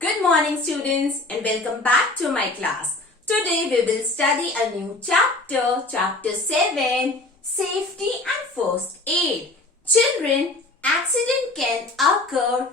Good morning students and welcome back to my class. Today we will study a new chapter, chapter 7, Safety and First Aid. Children, accident can occur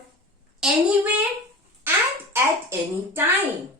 anywhere and at any time.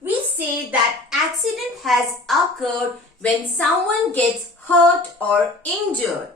We say that accident has occurred when someone gets hurt or injured.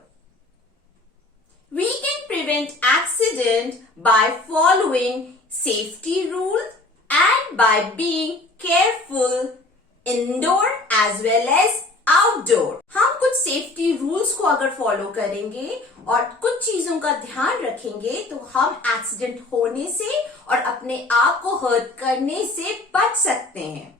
We can prevent accident by following safety rules and by being careful indoor as well as outdoor. हम कुछ safety rules को अगर follow करेंगे और कुछ चीजों का ध्यान रखेंगे तो हम एक्सीडेंट होने से और अपने आप को हर्ट करने से बच सकते हैं.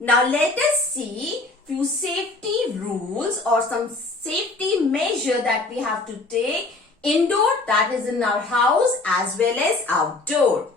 Now let us see few safety rules or some safety measure that we have to take indoor, that is in our house, as well as outdoor.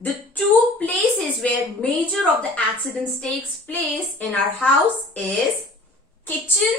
The two places where major of the accidents takes place in our house is kitchen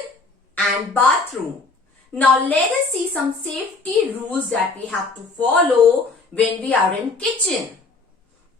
and bathroom. Now let us see some safety rules that we have to follow when we are in kitchen.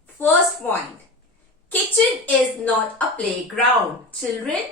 First point, kitchen is not a playground. Children,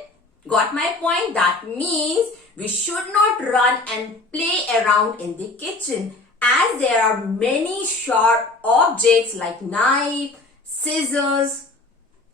got my point? That means we should not run and play around in the kitchen as there are many sharp objects like knife, scissors,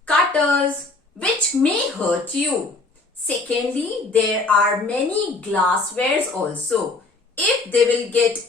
cutters which may hurt you. Secondly, there are many glasswares also. If they will get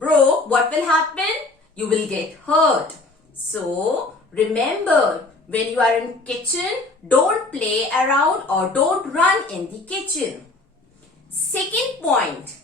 broke, what will happen? You will get hurt. So, remember, when you are in kitchen, don't play around or don't run in the kitchen. Second point,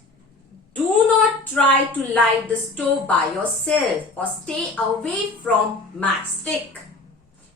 do not try to light the stove by yourself or stay away from matchstick.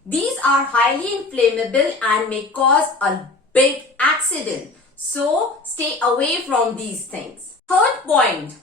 These are highly inflammable and may cause a big accident. So, stay away from these things. Third point,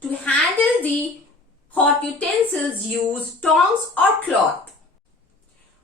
to handle the hot utensils, use tongs or cloth.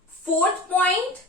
Fourth point,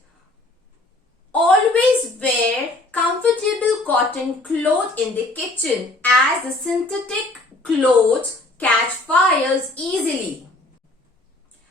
always wear comfortable cotton clothes in the kitchen as the synthetic clothes catch fires easily.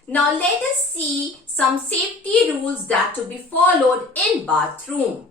Now let us see some safety rules that to be followed in bathroom.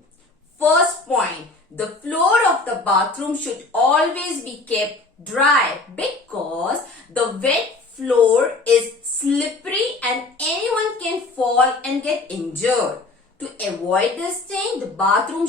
First point, the floor of the bathroom should always be kept dry because the wet floor is slippery and anyone can fall and get injured. To avoid this thing, the bathroom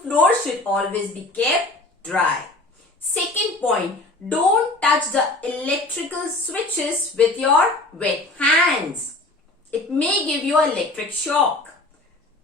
floor should always be kept dry. Second point, don't touch the electrical switches with your wet hands. It may give you electric shock.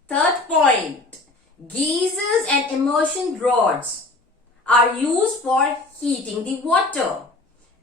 Third point, geysers and immersion rods are used for heating the water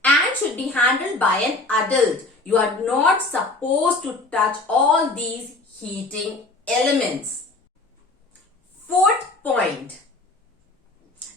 and should be handled by an adult. You are not supposed to touch all these heating elements. Fourth point,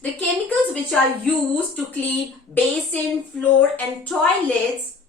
the chemicals which are used to clean basin, floor and toilets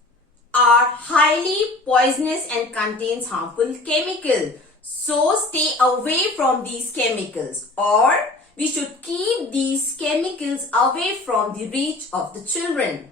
are highly poisonous and contains harmful chemicals. So stay away from these chemicals, or we should keep these chemicals away from the reach of the children.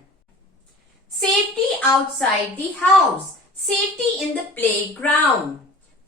Safety outside the house. Safety in the playground.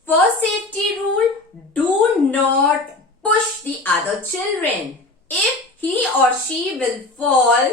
First safety rule, do not push the other children. If he or she will fall,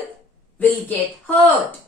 will get hurt.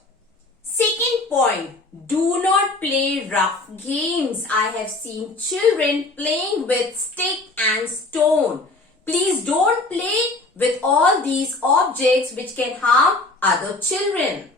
Second point, do not play rough games. I have seen children playing with stick and stone. Please don't play with all these objects which can harm other children.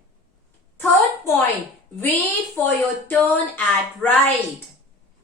Third point, wait for your turn at ride.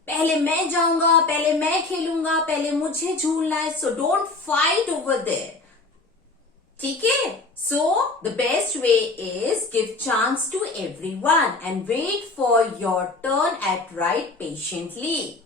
पहले मैं जाऊंगा, पहले मैं खेलूंगा, पहले मुझे झूलना है. So don't fight over there. ठीक है? So the best way is give chance to everyone and wait for your turn at ride patiently.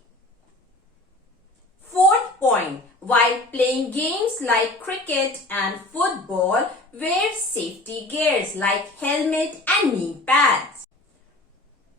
Fourth point, while playing games like cricket and football, wear safety gears like helmet and knee pads.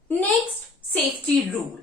Next safety rule.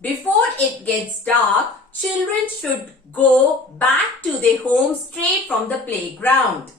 Before it gets dark, children should go back to their home straight from the playground.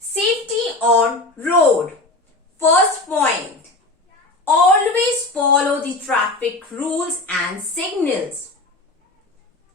Safety on road. First point, always follow the traffic rules and signals.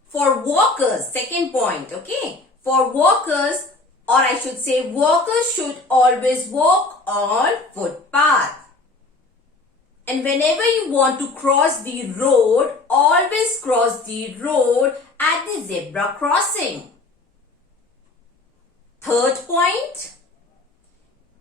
For walkers, second point, okay? For walkers, or I should say walkers should always walk on footpath. And whenever you want to cross the road, always cross the road at the zebra crossing. Third point,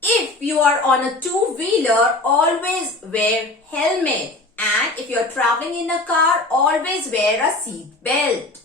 if you are on a two-wheeler, always wear helmet. And if you are traveling in a car, always wear a seat belt.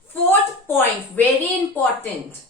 Fourth point, very important.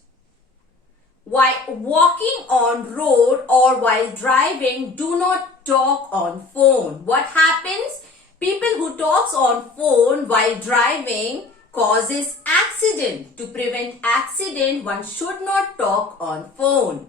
While walking on road or while driving, do not talk on phone. What happens? People who talks on phone while driving causes accident. To prevent accident, one should not talk on phone.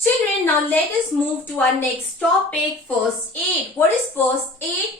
Children, now let us move to our next topic, first aid. What is first aid?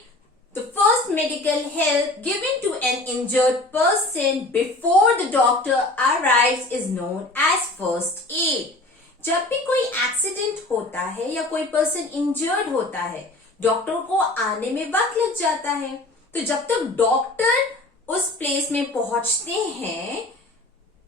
The first medical help given to an injured person before the doctor arrives is known as first aid. जब भी कोई accident होता है या कोई person injured होता है, doctor को आने में वक्त लग जाता है. तो जब तक डॉक्टर उस प्लेस में पहुंचते हैं,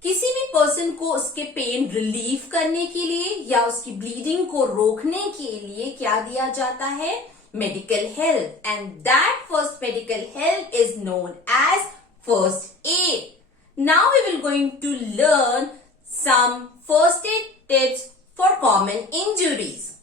किसी भी पर्सन को उसके पेन रिलीफ करने के लिए या उसकी ब्लीडिंग को रोकने के लिए क्या दिया जाता है? Medical help, and that first medical help is known as first aid. Now we will going to learn some first aid tips for common injuries.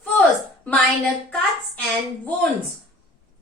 First, minor cuts and wounds.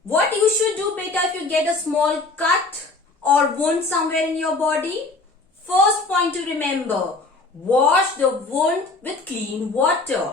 What you should do, beta, if you get a small cut or wound somewhere in your body? First point to remember, wash the wound with clean water.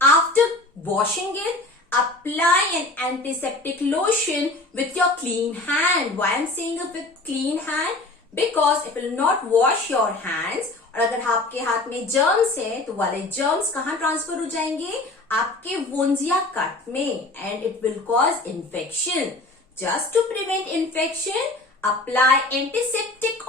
After washing it, apply an antiseptic lotion with your clean hand. Why I am saying with clean hand? Because it will not wash your hands. और अगर आपके हाथ में germs है, तो वाले germs कहाँ transfer हो जाएंगे? आपके wounds या cut में, and it will cause infection. Just to prevent infection, apply antiseptic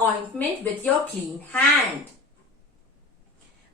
ointment with your clean hand.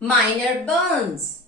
Minor burns.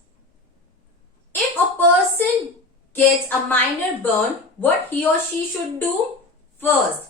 If a person gets a minor burn, what he or she should do? First,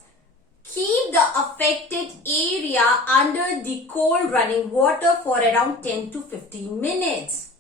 keep the affected area under the cold running water for around 10 to 15 minutes.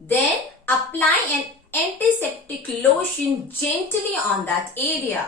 Then, apply an antiseptic lotion gently on that area.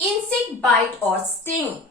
Insect bite or sting.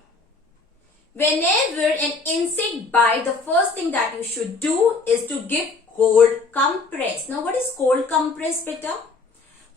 Whenever an insect bite, the first thing that you should do is to give cold compress. Now, what is cold compress, beta?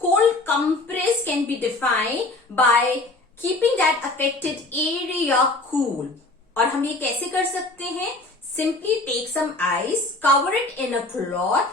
Cold compress can be defined by keeping that affected area cool. और हम ये कैसे कर सकते हैं? Simply take some ice, cover it in a cloth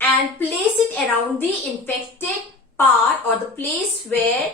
and place it around the infected part or the place where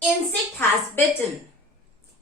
insect has bitten.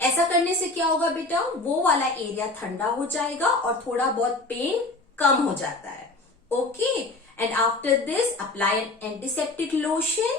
ऐसा करने से क्या होगा बेटा? वो वाला एरिया ठंडा हो जाएगा और थोड़ा बहुत पेन कम हो जाता है. Okay, and after this apply an antiseptic lotion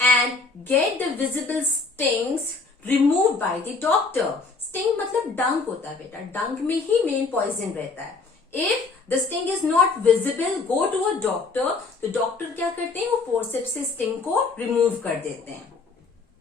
and get the visible stings removed by the doctor. Sting मतलब डंक होता है बेटा. डंक में ही मेन पॉइजन रहता है. If the sting is not visible, go to a doctor. तो डॉक्टर क्या करते हैं? वो फोर्सेप्स से स्टिंग को रिमूव कर देते हैं.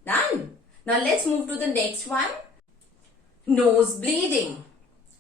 Done. Now let's move to the next one. Nose bleeding.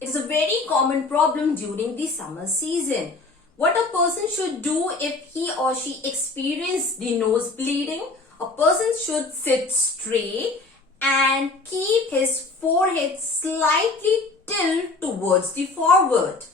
It is a very common problem during the summer season. What a person should do if he or she experiences the nose bleeding? A person should sit straight and keep his forehead slightly tilt towards the forward.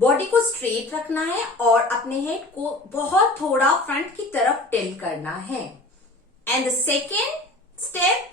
Body को straight रखना है और अपने head को बहुत थोड़ा front की तरफ टिल्ट करना है. And the second step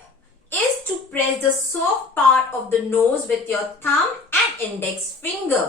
is to press the soft part of the nose with your thumb and index finger.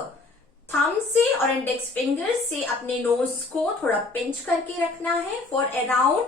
Thumb से और इंडेक्स फिंगर से अपने नोज को थोड़ा पिंच करके रखना है for around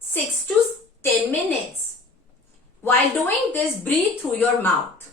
6 to 10 minutes. While doing this, breathe through your mouth.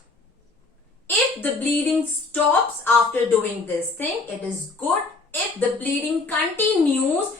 If the bleeding stops after doing this thing, it is good. If the bleeding continues,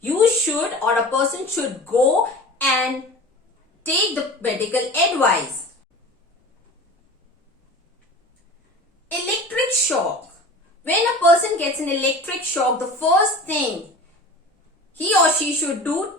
you should or a person should go and take the medical advice. Electric shock. When a person gets an electric shock, the first thing he or she should do,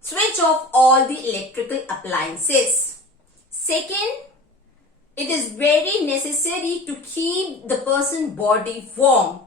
switch off all the electrical appliances. Second, it is very necessary to keep the person's body warm.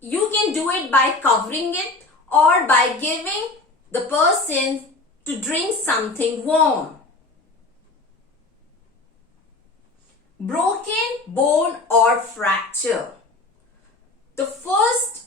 You can do it by covering it or by giving the person to drink something warm. Broken bone or fracture. The first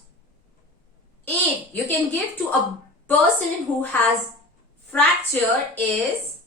aid you can give to a person who has fracture is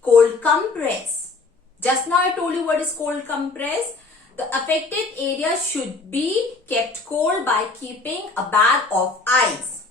cold compress. Just now I told you what is cold compress. The affected area should be kept cold by keeping a bag of ice.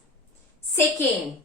Second,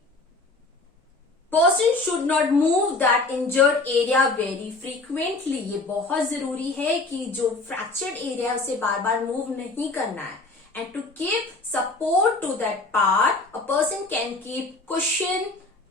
person should not move that injured area very frequently. ये बहुत जरूरी है कि जो fractured area उसे बार बार move नहीं करना है. And to give support to that part, a person can keep cushion,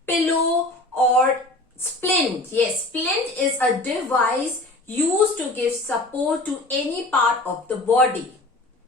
pillow or splint. Yes, splint is a device used to give support to any part of the body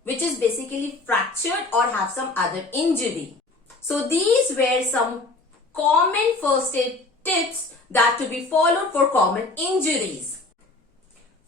which is basically fractured or have some other injury. So these were some common first aid tips that to be followed for common injuries.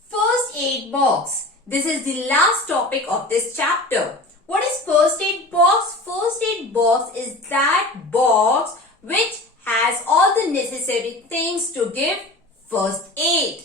First aid box. This is the last topic of this chapter. What is first aid box? First aid box is that box which has all the necessary things to give first aid.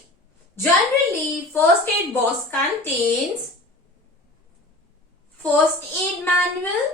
Generally, first aid box contains first aid manual,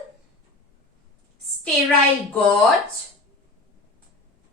sterile gauze,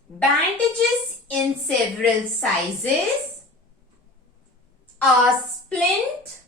bandages in several sizes, a splint,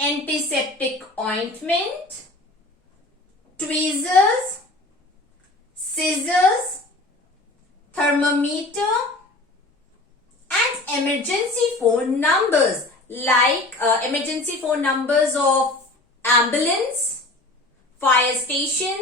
antiseptic ointment, tweezers, scissors, thermometer, and emergency phone numbers like emergency phone numbers of ambulance, fire station,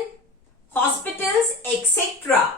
hospitals, etc.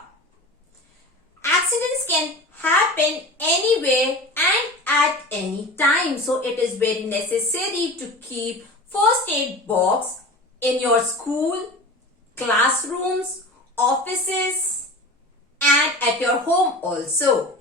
Accidents can happen anywhere and at any time. So it is very necessary to keep first aid box in your school, classrooms, offices and at your home also.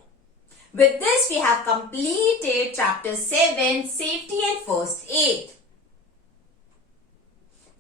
With this we have completed chapter 7, Safety and First Aid.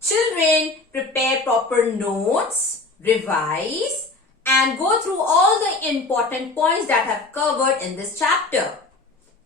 Children, prepare proper notes, revise and go through all the important points that have covered in this chapter.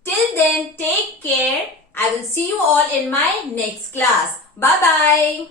Till then, take care. I will see you all in my next class. Bye-bye.